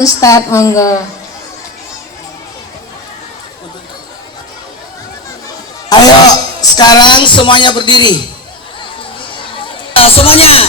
Ustadz, monggo. Ayo sekarang semuanya berdiri. Semuanya.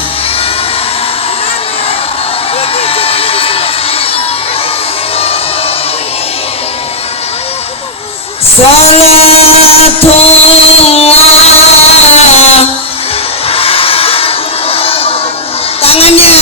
Salatullah. Tangannya.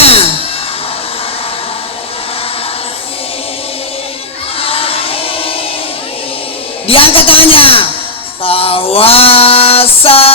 Diangkat tangannya. Tawasa.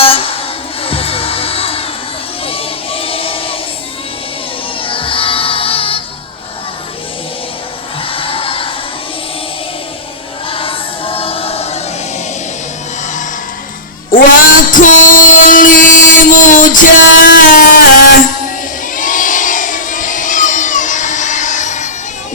Wa kulli mujah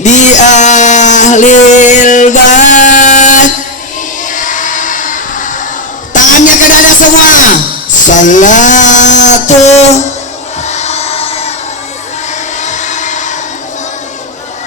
di ahlil bait. Tangannya ke dada semua. Salatu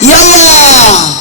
ya Allah.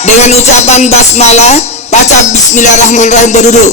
Dengan ucapan basmalah, baca bismillahirrahmanirrahim, berduduk.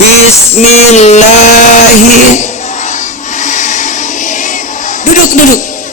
Duduk.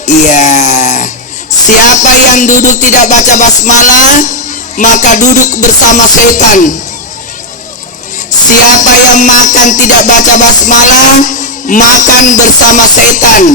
Iya. Siapa yang duduk tidak baca basmalah, maka duduk bersama setan. Siapa yang makan tidak baca basmalah, makan bersama setan.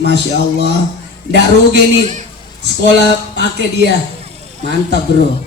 Masya Allah. Nggak rugi nih sekolah pakai dia. Mantap bro.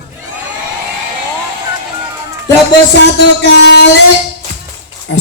Tepuk satu kali.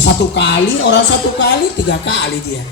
Satu kali, orang satu kali, 3 kali dia.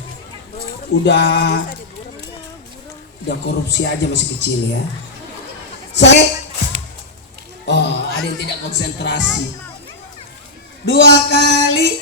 Udah korupsi aja masih kecil ya. Saya. Oh, ada yang tidak konsentrasi. 2 kali.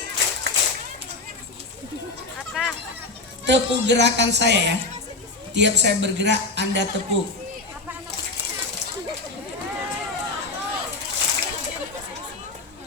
Tepuk gerakan saya ya. Tiap saya bergerak, Anda tepuk.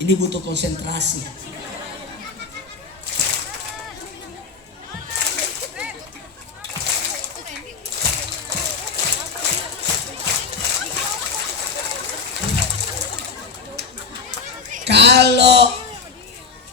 Ini butuh konsentrasi.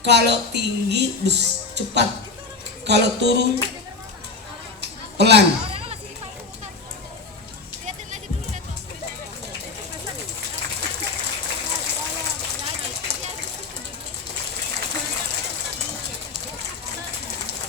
Kalau tinggi cepat, kalau turun pelan.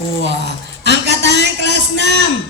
Wah, angkat tangan kelas 6.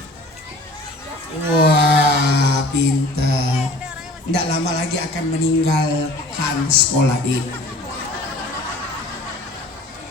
Wah, pintar. Tidak lama lagi akan meninggalkan sekolah ini.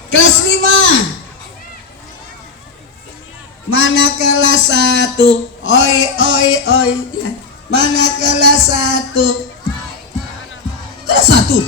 Kelas 5. Mana kelas 1? Oi. Mana kelas 1? Kelas 1.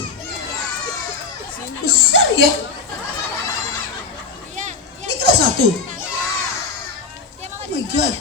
Besar ya. Kelas 1. Oh my god.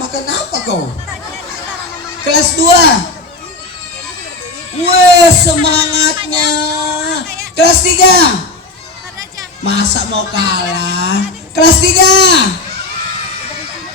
Makan apa kau? Kelas 2. Weh, semangatnya. Kelas 3. Masa mau kalah? Kelas 3.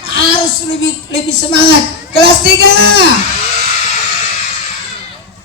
Harus lebih semangat. Kelas 3.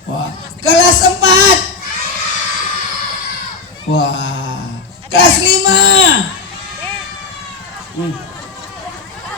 Wah, kelas 4. Wah, kelas 5.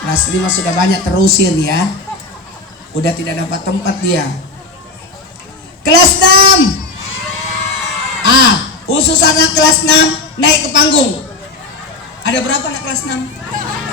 Kelas 5 sudah banyak terusir ya. Udah tidak dapat tempat dia. Kelas 6. Khusus anak kelas 6 naik ke panggung. Ada berapa anak kelas 6?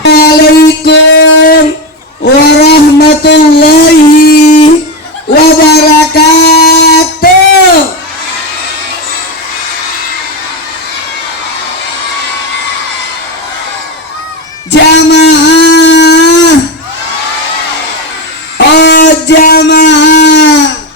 Waalaikumsalam warahmatullahi wabarakatuh. Jamaah. Oh jamaah.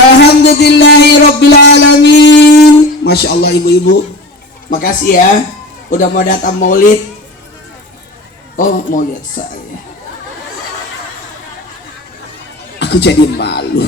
Alhamdulillahirobbilalamin. Masya Allah ibu-ibu. Makasih ya. Udah mau datang maulid. Oh mau lihat saya. Aku jadi malu.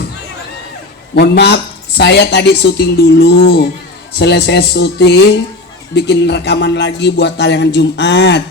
Mohon maaf Saya tadi syuting dulu, selesai syuting bikin rekaman lagi buat tayangan Jumat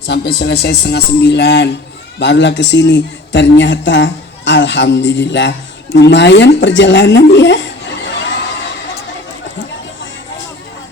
sampai selesai 8:30, barulah kesini. Ternyata alhamdulillah lumayan perjalanan ya.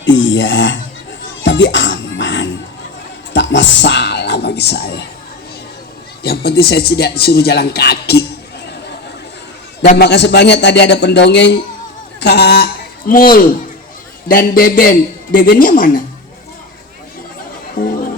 Iya, tapi aman, tak masalah bagi saya. Yang penting saya tidak disuruh jalan kaki. Dan makasih banyak tadi ada pendongeng Kak Mul dan Beben. Bebennya mana? Oh,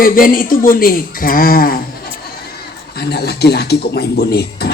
Beben itu boneka. Anak laki-laki kok main boneka?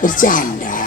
Bercanda.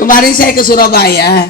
Kemarin saya ke Surabaya,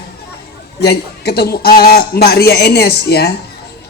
ketemu Mbak Ria Enes ya.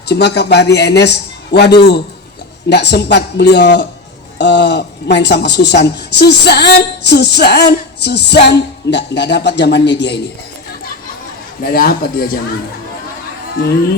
Cuma Kak Mbak Ria Enes, waduh, nggak sempat beliau main sama Susan, nggak dapat zamannya dia ini, nggak dapat dia zamannya,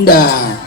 nggak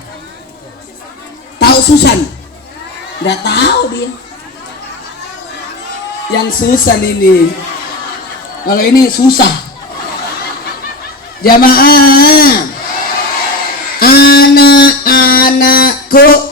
tahu Susan, nggak tahu dia, yang Susan ini, kalau ini susah, jamaah, anak-anakku.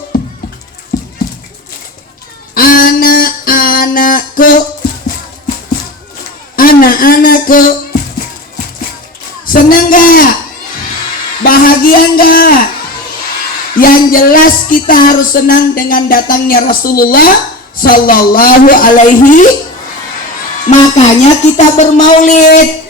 Anak-anakku, senang gak? Bahagia gak? Yang jelas kita harus senang dengan datangnya Rasulullah Sallallahu Alaihi. Makanya kita bermaulid.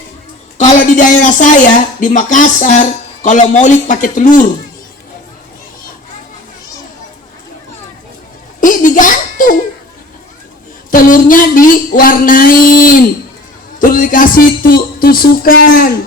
Kalau di daerah saya di Makassar, kalau maulid pakai telur, digantung, telurnya diwarnain, terus dikasih tusukan,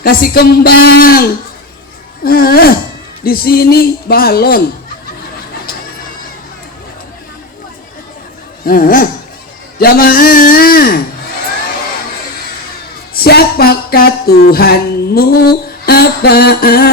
kasih kembang. Di sini balon. Jamaah, siapakah Tuhanmu? Apa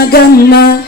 agama?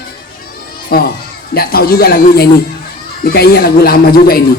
Oh, nggak tahu juga lagunya ini. Ini kayaknya lagu lama juga ini.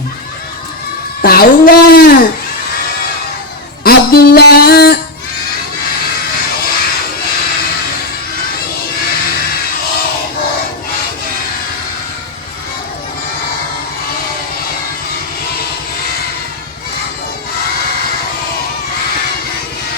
Tahu nggak? Abdullah.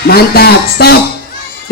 Mantap, stop.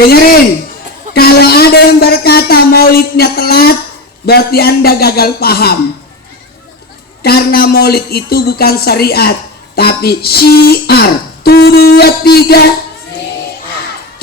Dengerin. Kalau ada yang berkata maulidnya telat, berarti Anda gagal paham. Karena maulid itu bukan syariat, tapi syiar. 1, 2, 3.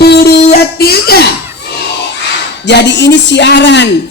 1, 2, 3. Jadi ini siaran.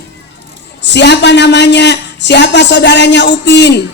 Siapa namanya? Siapa saudaranya Upin?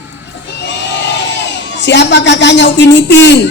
Siapa kakaknya Upin Ipin?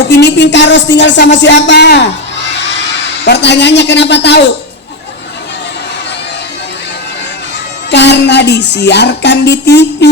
Upin Ipin Karos tinggal sama siapa? Pertanyaannya kenapa tahu? Karena disiarkan di TV.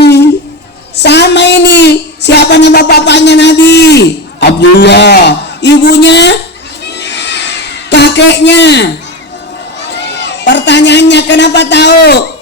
Sama ini, siapa nama bapaknya Nabi? Abdullah. Ibunya? Kakeknya. Pertanyaannya kenapa tahu?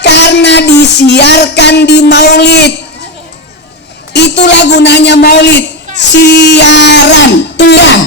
Karena disiarkan di maulid. Itulah gunanya maulid, siaran Tuhan.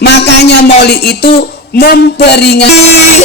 Makanya maulid itu memperingati,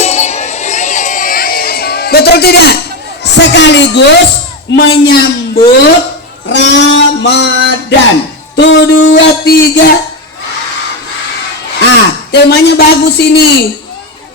betul tidak? Sekaligus menyambut Ramadan. 1, 2, 3. Temanya bagus ini.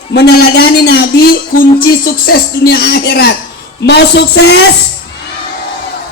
Meneladani Nabi, kunci sukses dunia akhirat. Mau sukses?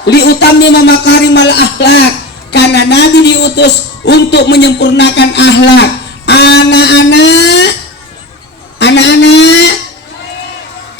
Liutami makarimal akhlak. Karena Nabi diutus untuk menyempurnakan akhlak. Anak-anak,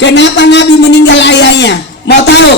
kenapa Nabi meninggal ayahnya? Mau tahu?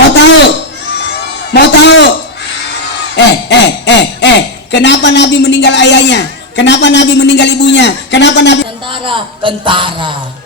Mau tahu? Mau tahu? Kenapa Nabi meninggal ayahnya? Kenapa Nabi meninggal ibunya? Kenapa Nabi? Tentara.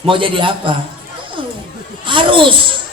Mau jadi apa? Harus.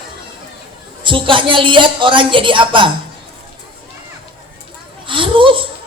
Sukanya lihat orang jadi apa? Harus.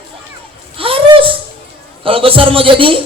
Kalau besar mau jadi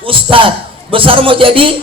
ustad. Besar mau jadi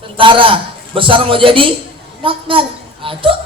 tentara. Besar mau jadi dokter. aduh.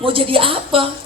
Mau jadi apa?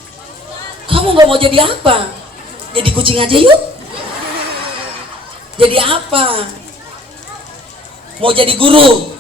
Kamu nggak mau jadi apa? Jadi kucing aja yuk. Jadi apa? Mau jadi guru?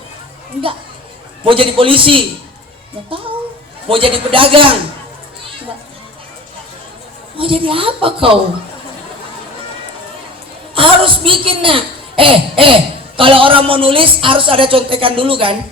Enggak. Mau jadi polisi? Enggak tahu. Mau jadi pedagang? Enggak. Mau jadi apa kau? Harus bikin nak. Kalau orang mau nulis harus ada contekan dulu kan?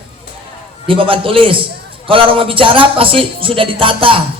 Di papan tulis. Kalau orang mau bicara pasti sudah ditata.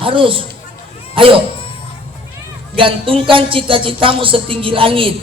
Harus. Ayo. Gantungkan cita-citamu setinggi langit.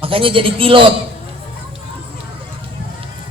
Makanya jadi pilot.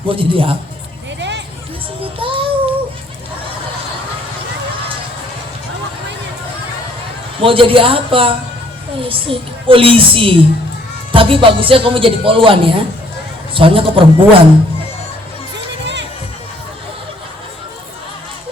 Mau jadi apa? Masih enggak tahu. Mau jadi apa? Polisi. Polisi. Tapi bagusnya kamu jadi poluan ya. Soalnya kau perempuan.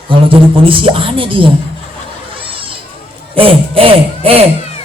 Kalau jadi polisi aneh dia.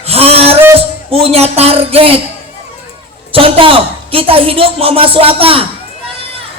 Harus punya target. Contoh, kita hidup mau masuk apa?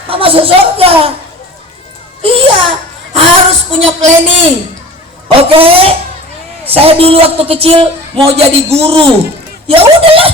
Mau masuk surga. Iya, harus punya planning. Oke? Saya dulu waktu kecil mau jadi guru. Ya udahlah,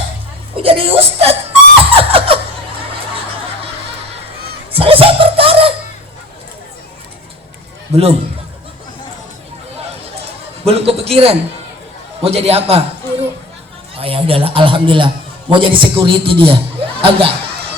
mau jadi ustad. Selesai perkara. Belum kepikiran. Mau jadi apa? Guru. Oh ya udahlah, alhamdulillah. Mau jadi security dia. Enggak.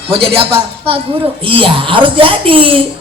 Mau jadi apa? Pak Guru. Iya, harus jadi.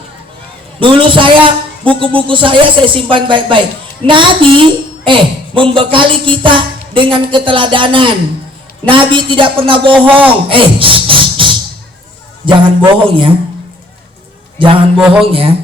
Dulu saya, buku-buku saya simpan baik-baik. Nabi membekali kita dengan keteladanan. Nabi tidak pernah bohong. Jangan bohong ya. Jangan bohong ya.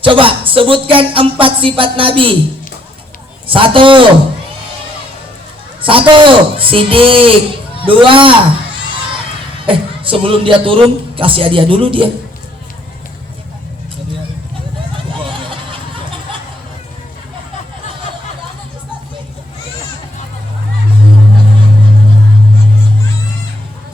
Coba sebutkan 4 sifat Nabi. Satu, sidik. 2, sebelum dia turun kasih hadiah dulu dia.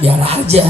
Biar aja,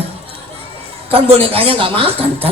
kan bonekanya nggak makan kan.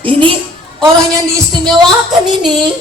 Ini orang yang diistimewakan ini.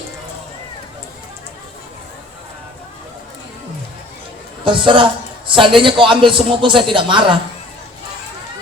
Terserah, seandainya kau ambil semua pun saya tidak marah.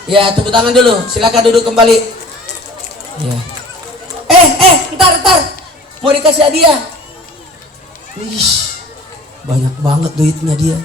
Ya, tepuk tangan dulu, silakan duduk kembali. Ya. Ntar mau dikasih hadiah. Wih, banyak banget duitnya dia.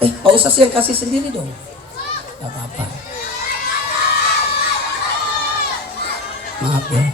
Pak Ustaz yang kasih sendiri dong. Gak apa-apa. Maaf ya.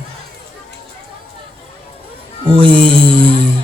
Wih,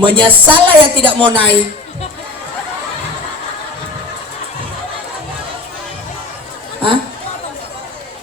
menyesal ya tidak mau naik. Hah?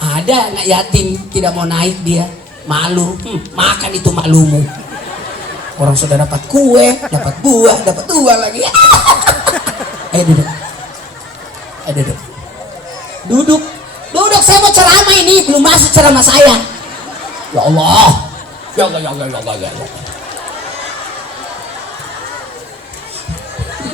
Ada anak yatim tidak mau naik dia. Malu, makan itu maklumu. Orang sudah dapat kue, dapat buah, dapat uang lagi. Ayo duduk. Duduk, saya mau ceramah ini, belum masuk ceramah saya. Ya Allah. Ya Allah.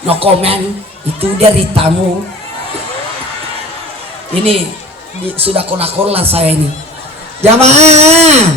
No comment, itu dari tamu. Ini sudah kola-kola saya ini. Jamaah.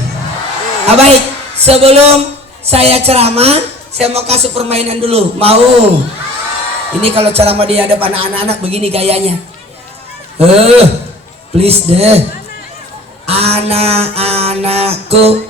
Baik, sebelum saya ceramah, saya mau kasih permainan dulu. Mau? Ini kalau ceramah di hadapan anak-anak begini gayanya. Please deh. Anak-anakku.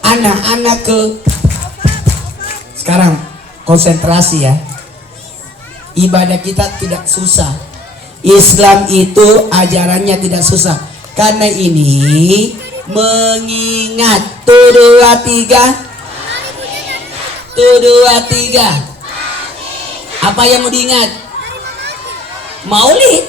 Anak-anakku. Sekarang konsentrasi ya. Ibadah kita tidak susah. Islam itu ajarannya tidak susah. Karena ini mengingat. 1, 2, 3. Apa yang mau diingat? Maulid.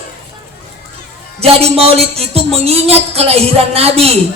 Jadi maulid itu mengingat kelahiran Nabi.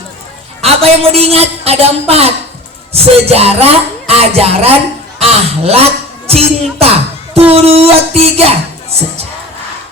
Apa yang mau diingat? Ada 4. Sejarah, ajaran, akhlak, cinta. 1, 2, 3. Sejarah.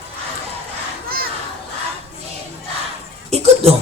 Ikut dong.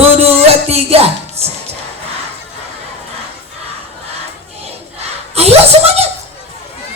1, 2, 3. Ayo semuanya.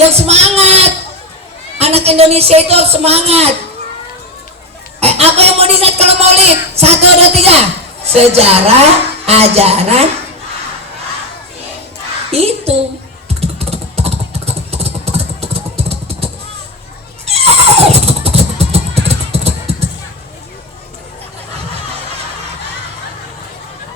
Yang semangat. Anak Indonesia itu harus semangat. Apa yang mau diingat kalau maulid? 1, 2, 3. Sejarah, ajaran, itu.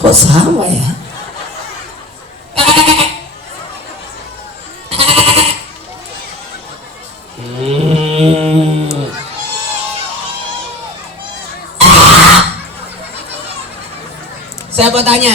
Kok sama ya? Saya mau tanya,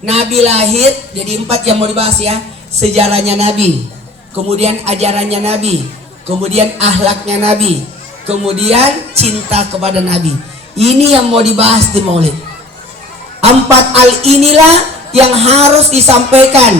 Nabi lahir jadi 4 yang mau dibahas ya. Sejarahnya Nabi, kemudian ajarannya Nabi, kemudian akhlaknya Nabi, kemudian cinta kepada Nabi. Ini yang mau dibahas di Maulid. 4 hal inilah yang harus disampaikan.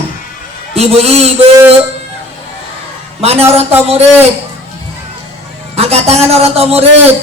Ibu-ibu, mana orang tua murid? Angkat tangan orang tua murid.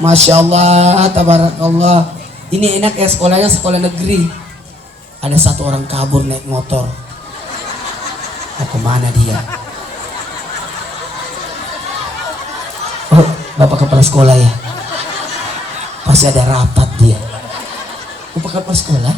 Masya Allah, tabarakallah. Ini enak ya, sekolahnya sekolah negeri. Ada 1 orang kabur naik motor. Mau kemana dia? Oh, bapak kepala sekolah ya. Pasti ada rapat dia. Bapak kepala sekolah?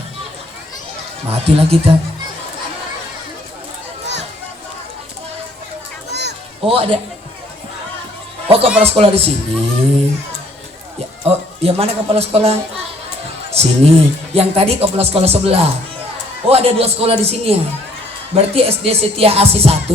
Matilah kita. Oh ada. Oh kepala sekolah di sini. Ya, oh yang mana kepala sekolah? Sini. Yang tadi kepala sekolah sebelah. Oh ada 2 sekolah di sini ya. Berarti SD Setia Asih 1.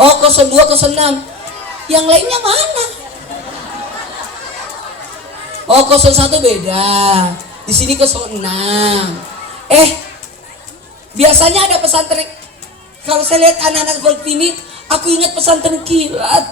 Oh 02, 06. Yang lainnya mana? Oh 01 beda. Di sini 06. Biasanya ada pesantren. Kalau saya lihat anak-anak seperti ini, aku ingat pesantren kilat.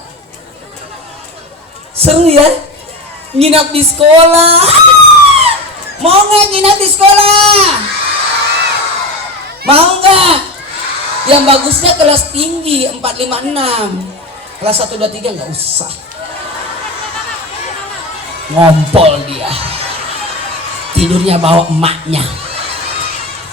Seru ya? Nginap di sekolah. Mau nggak nginap di sekolah? Mau nggak? Yang bagusnya kelas tinggi 4, 5, 6. Kelas 1, 2, 3 nggak usah. Ngompol dia. Tidurnya bawa emaknya.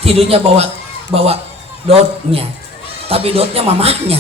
Tidurnya bawa dotnya. Tapi dotnya mamanya.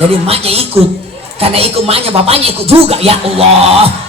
Jadi emaknya ikut. Karena ikut emaknya, bapaknya ikut juga. Ya Allah.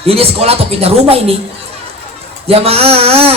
Ini sekolah atau pindah rumah ini? Jamaah,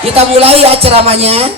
kita mulai ya ceramahnya.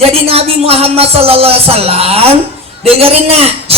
Jadi Nabi Muhammad SAW, dengerin nak.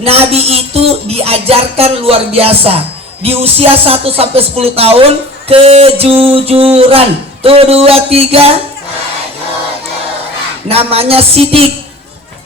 Nabi itu diajarkan luar biasa. Di usia 1 sampai 10 tahun kejujuran. 1, 2, 3. Namanya sidik.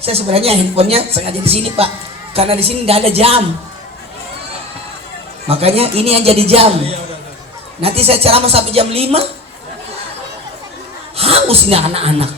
Saya sebenarnya handphonenya sengaja di sini Pak. Karena di sini nggak ada jam, makanya ini yang jadi jam. Nanti saya ceramah sampai jam 5, hangus ini anak-anak.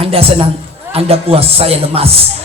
Anda senang, Anda puas, saya lemas.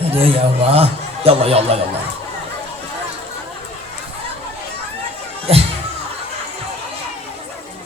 Ya Allah, ya Allah, ya Allah, ya Allah.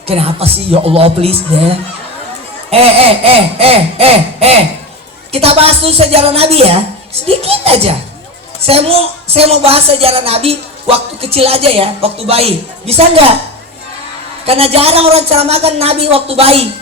Kenapa sih ya Allah, please deh. Kita bahas dulu sejarah Nabi ya, sedikit aja. Saya mau bahas sejarah Nabi waktu kecil aja ya, waktu bayi. Bisa nggak? Karena jarang orang ceramahkan Nabi waktu bayi.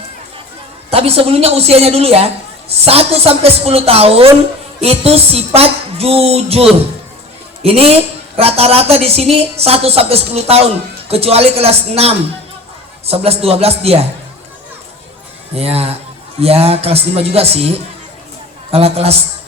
Tapi sebelumnya usianya dulu ya. 1 sampai 10 tahun itu sifat jujur. Ini rata-rata di sini 1 sampai 10 tahun, kecuali kelas 6, 11, 12 dia. Ya kelas 5 juga sih. Kalau kelas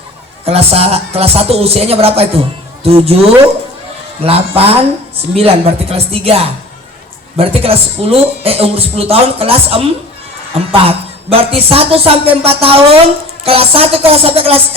1 usianya berapa itu? 7, 8, 9, berarti kelas 3. Berarti kelas 10 umur 10 tahun kelas 4. Berarti 1 sampai 4 tahun, kelas 1 kelas sampai kelas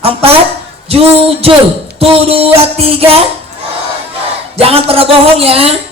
4 jujur. 1, 2, 3. Jangan pernah bohong ya.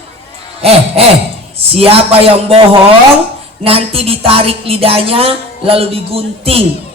Siapa yang bohong nanti ditarik lidahnya lalu digunting.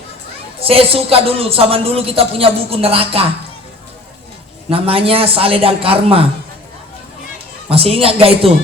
Saya suka dulu, zaman dulu kita punya buku neraka. Namanya Saleh dan Karma. Masih ingat gak itu?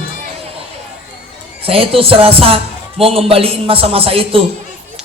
Saya itu serasa mau ngembaliin masa-masa itu.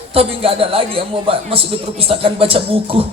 Tapi nggak ada lagi yang mau masuk di perpustakaan baca buku.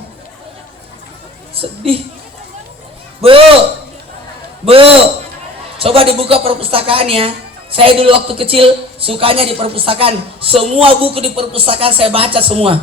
Sedih. Bu, coba dibuka perpustakaannya. Saya dulu waktu kecil sukanya di perpustakaan. Semua buku di perpustakaan saya baca semua.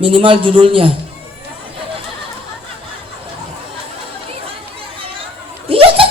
Minimal judulnya. Iya kan?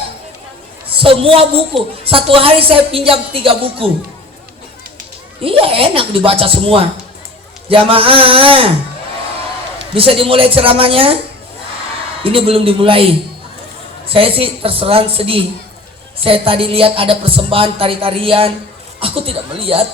Semua buku. Satu hari saya pinjam 3 buku. Iya, enak dibaca semua. Jamaah, bisa dimulai ceramahnya? Ini belum dimulai. Saya sih terserang sedih. Saya tadi lihat ada persembahan tari-tarian. Aku tidak melihat.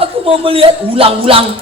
Aku mau melihat ulang-ulang.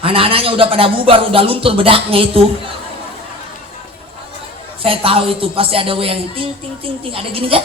Anak-anaknya udah pada bubar, udah luntur bedaknya itu. Saya tahu itu pasti ada yang ting ting ting ting, ada gini kan?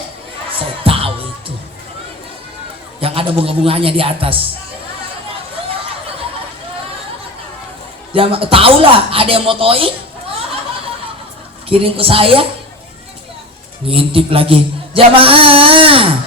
Saya tahu itu. Yang ada bunga-bunganya di atas. Tahu lah, ada yang mau toing, kirim ke saya, ngintip lagi. Jamaah,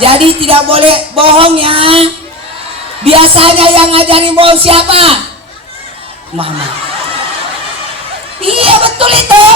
jadi tidak boleh bohong ya. Biasanya yang ngajarin bohong siapa? Mama. Iya betul itu.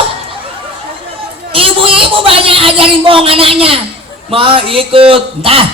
Ibu-ibu banyak ajarin bohong anaknya. Ma ikut, entah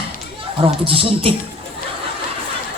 orang pergi suntik.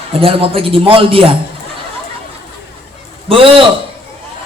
Padahal mau pergi di mall dia. Bu,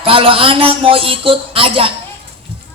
kalau anak mau ikut ajak.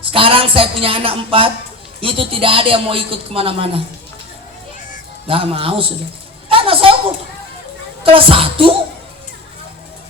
Sekarang saya punya anak 4, itu tidak ada yang mau ikut kemana-mana. Gak mau sudah. Karena saya kelas 1,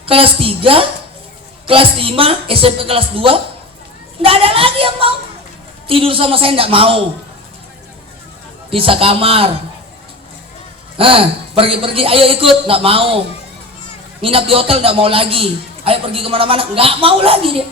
kelas 3, kelas 5, SMP kelas 2, gak ada lagi yang mau. Tidur sama saya gak mau. Pisah kamar. Pergi-pergi, ayo ikut, gak mau. Nginap di hotel gak mau lagi. Ayo pergi kemana-mana, nggak mau lagi dia.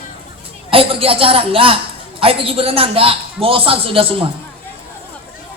Ayo pergi acara, nggak. Ayo pergi berenang, nggak. Bosan sudah semua.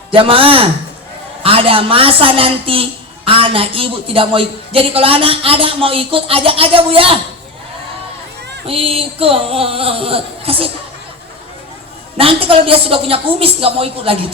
Jamaah, ada masa nanti anak ibu tidak mau ikut. Jadi kalau anak mau ikut, ajak aja bu ya. Ikut, kasih. Nanti kalau dia sudah punya kumis, nggak mau ikut lagi.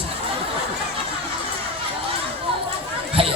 Ayo.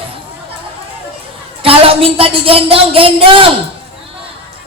Kalau minta digendong, gendong.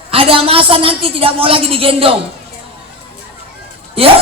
Ada masa nanti tidak mau lagi digendong. Ya?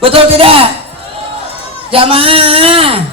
Betul tidak? Jamaah.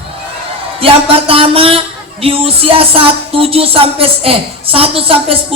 Yang pertama di usia 1 sampai 10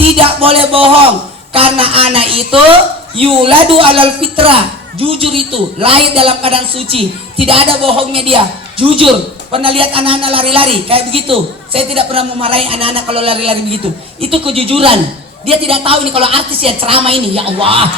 tidak boleh bohong. Karena anak itu yuladu alal fitrah. Jujur itu, lahir dalam keadaan suci. Tidak ada bohongnya dia. Jujur. Pernah lihat anak-anak lari-lari kayak begitu? Saya tidak pernah memarahi anak-anak kalau lari-lari begitu. Itu kejujuran. Dia tidak tahu ini kalau artis ya ceramah ini. Ya Allah.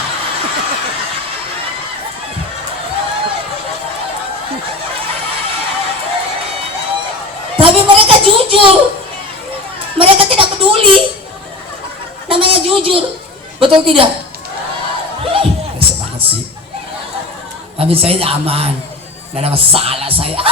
Tapi mereka jujur. Mereka tidak peduli. Namanya jujur. Betul tidak? Biasa banget sih. Tapi saya aman. Tidak ada masalah saya.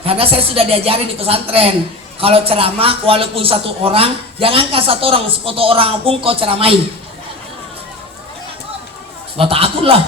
Karena saya sudah diajarin di pesantren, kalau ceramah walaupun 1 orang, jangankan 1 orang, 10 orang pun kau ceramain. Gak takut lah.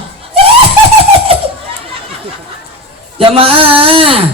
Jamaah,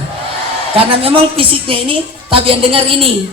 karena memang fisiknya ini, tapi yang dengar ini.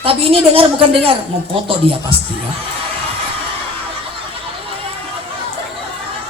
Tapi ini dengar bukan dengar, mau foto dia pasti ya.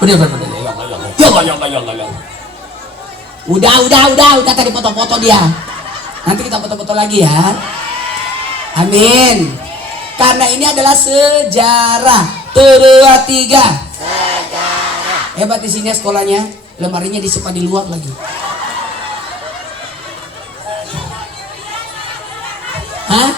Bener. Ya. Udah tadi foto-foto dia. Nanti kita foto-foto lagi ya. Amin. Karena ini adalah sejarah. 2, 3. Sejarah. Hebat di sini sekolahnya. Lemarinya disimpan di luar lagi. Hah?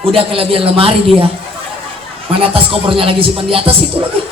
Udah kelebihan lemari dia. Mana tas kopernya lagi simpan di atas itu lagi.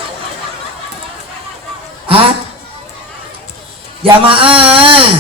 Hah? Jamaah,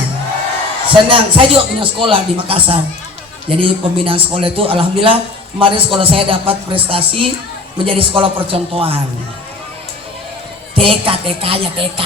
senang. Saya juga punya sekolah di Makassar. Jadi pembinaan sekolah itu alhamdulillah kemarin sekolah saya dapat prestasi menjadi sekolah percontohan. TK-nya TK.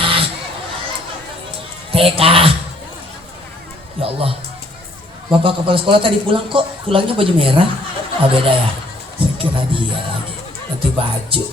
Ya Allah. Bapak kepala sekolah tadi pulang kok pulangnya baju merah? Oh beda ya. Saya kira dia lagi ganti baju.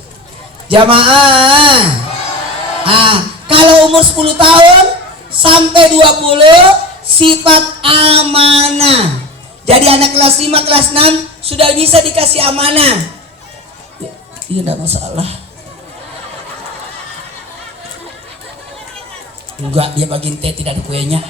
Jamaah. Kalau umur 10 tahun sampai 20 sifat amanah. Jadi anak kelas 5, kelas 6 sudah bisa dikasih amanah. Iya enggak masalah. Enggak, dia bagiin teh tidak ada kuenya.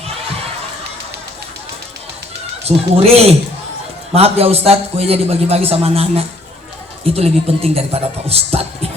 Syukuri. Maaf ya Ustadz, kuenya dibagi-bagi sama anak-anak. Itu lebih penting daripada Pak Ustadz.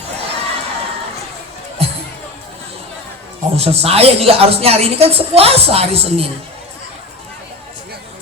Ustadz saya juga harusnya hari ini kan sepuasa hari Senin.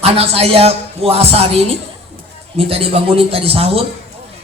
Anak saya puasa hari ini, minta dibangunin tadi sahur.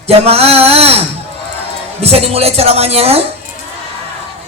Jamaah, bisa dimulai ceramahnya?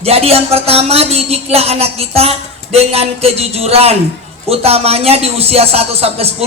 Jadi yang pertama, didiklah anak kita dengan kejujuran. Utamanya di usia 1 sampai 10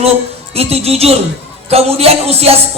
itu jujur. Kemudian usia 10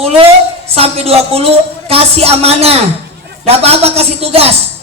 sampai 20 kasih amanah. Gak apa-apa kasih tugas.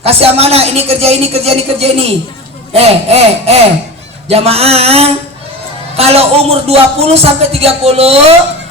Kasih amanah, ini kerja ini, kerja ini, kerja ini. Jamaah, kalau umur 20 sampai 30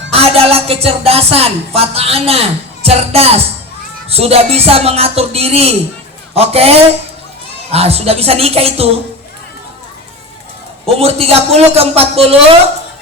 adalah kecerdasan, fata'ana, cerdas. Sudah bisa mengatur diri. Oke? Sudah bisa nikah itu. Umur 30 ke 40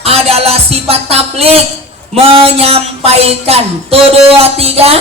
adalah sifat tabligh, menyampaikan. Tuh 2, 3.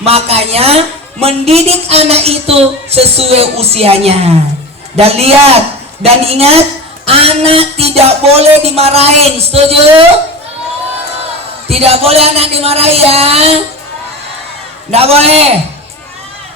Makanya mendidik anak itu sesuai usianya. Dan lihat dan ingat, anak tidak boleh dimarahin. Setuju? Tidak boleh anak dimarahi ya. Tidak boleh.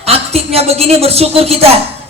Aktifnya begini bersyukur kita.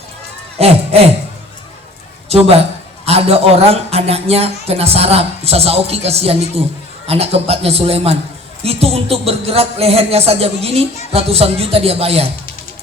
Coba ada orang anaknya kena saraf. Ustaz Oki kasihan itu. Anak keempatnya Sulaiman. Itu untuk bergerak lehernya saja begini ratusan juta dia bayar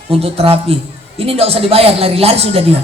untuk terapi. Ini tidak usah dibayar, lari-lari sudah dia.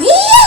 Iya.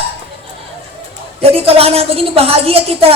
Jadi kalau anak begini bahagia kita.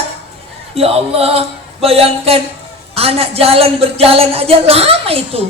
Ya Allah, bayangkan anak berjalan aja lama itu.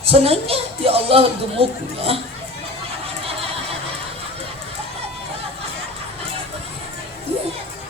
Senangnya, ya Allah gemuknya.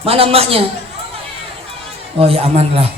Mana emaknya? Oh ya amanlah,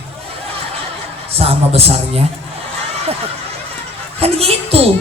sama besarnya. Kan gitu.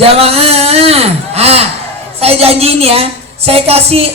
Jamaah, saya janjiin ya, saya kasih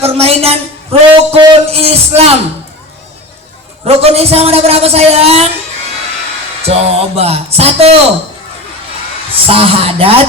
permainan rukun Islam. Rukun Islam ada berapa sayang? Coba. 1. Syahadat,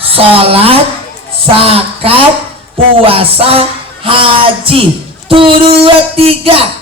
sholat, zakat, puasa, haji. 2, 3.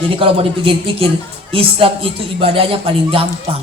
Jadi kalau mau dipikir-pikir, Islam itu ibadahnya paling gampang.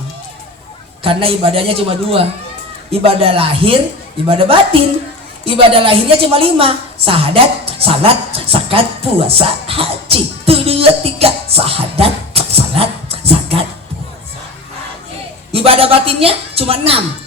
Karena ibadahnya cuma 2. Ibadah lahir, ibadah batin. Ibadah lahirnya cuma 5. Syahadat, salat, zakat, puasa, haji. 2, 3. Syahadat, salat, zakat, puasa, haji. Ibadah batinnya cuma 6.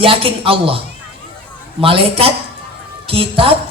Yakin Allah, malaikat, kitab,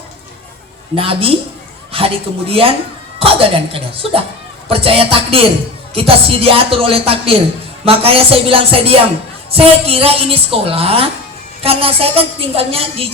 nabi, hari kemudian, qada dan qadar. Sudah. Percaya takdir, kita diatur oleh takdir. Makanya saya bilang saya diam. Saya kira ini sekolah karena saya kan tinggalnya di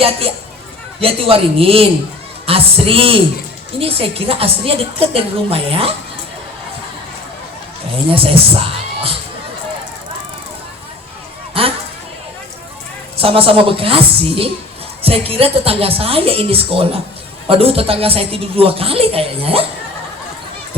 Jatiwaringin, Asri. Ini saya kira Asri dekat dari rumah ya. Kayaknya saya salah. Sama-sama Bekasi. Saya kira tetangga saya ini sekolah. Waduh, tetangga saya tidur 2 kali kayaknya ya.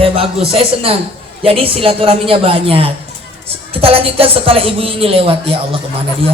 Bagus, saya senang. Jadi silaturahminya banyak. Kita lanjutkan setelah ibu ini lewat. Ya Allah, kemana dia?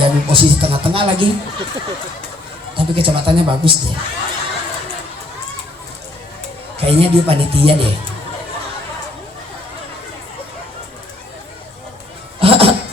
Dia di posisi tengah-tengah lagi. Tapi kecepatannya bagus deh. Kayaknya dia panitia deh.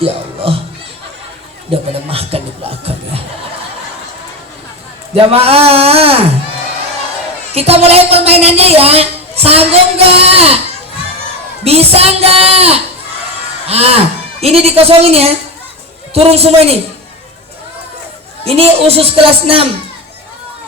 Ya Allah, udah pada makan di belakang ya. Jamaah, kita mulai permainannya ya. Sanggup nggak? Bisa nggak? Ini dikosongin ya. Turun semua ini. Ini usus kelas 6.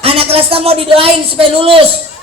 Anak kelas 6 mau didoain supaya lulus.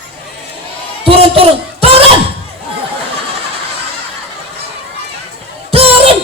Turun. Turun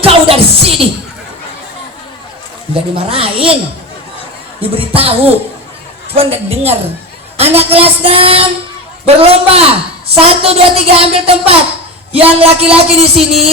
kau dari sini. Enggak dimarahin, diberitahu, cuma enggak dengar. Anak kelas 6 berlomba. 1, 2, 3 ambil tempat. Yang laki-laki di sini,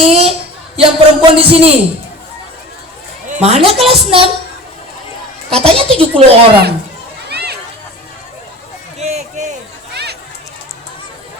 yang perempuan di sini. Mana kelas 6? Katanya 70 orang.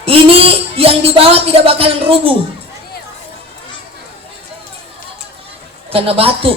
Ini yang di bawah tidak bakalan rubuh karena batu.